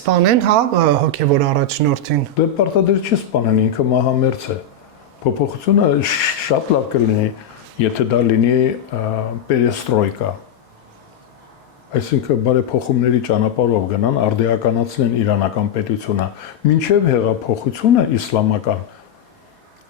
սպանեն, հա, հոգևոր առաջնորդին։ Դե պարտադիր չի սպանեն, ինքը մահամերձ է։ Փոփոխությունը շատ լավ կլինի, եթե դա լինի պերեստրոյկա։ Այսինքն բարեփոխումների ճանապարհով գնան, արդիականացնեն իրանական պետությունը, մինչև հեղափոխությունը իսլամական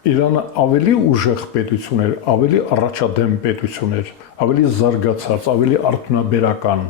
Իրանը ավելի ուժեղ պետություն էր, ավելի առաջադեմ պետություն էր, ավելի զարգացած, ավելի արդյունաբերական,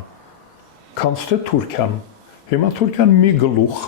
քան թե Թուրքիան։ Հիմա Թուրքիան մի գլուխ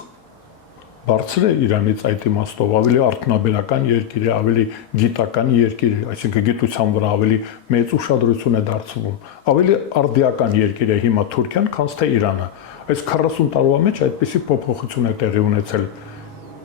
բարձր է Իրանից այդ իմաստով, ավելի արդյունաբերական երկիր է, ավելի գիտական երկիր է, այսինքն գիտության վրա ավելի մեծ ուշադրություն է դարձվում, ավելի արդիական երկիր է հիմա Թուրքիան, քան թե Իրանը։ Այս 40 տարվա մեջ այդպիսի փոփոխություն է տեղի ունեցել։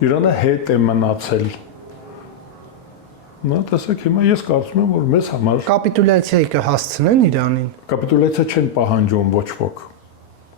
Իրանը հետ է մնացել։ Նա տեսեք հիմա ես կարծում եմ, որ մեզ համար Կապիտուլյացիայի կհասցնեն Իրանին։ կապիտուլյացիա չեն պահանջում ոչ ոք։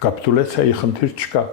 Կապիտուլյացիայի խնդիր չկա։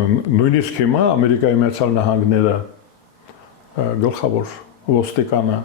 Նույնիսկ հիմա Ամերիկայի Միացյալ Նահանգները գլխավոր ոստիկանը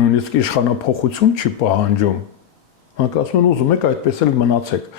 նույնիսկ իշխանափոխություն չի պահանջում։ Հանկարծում ուզում եք այդպես էլ մնացեք։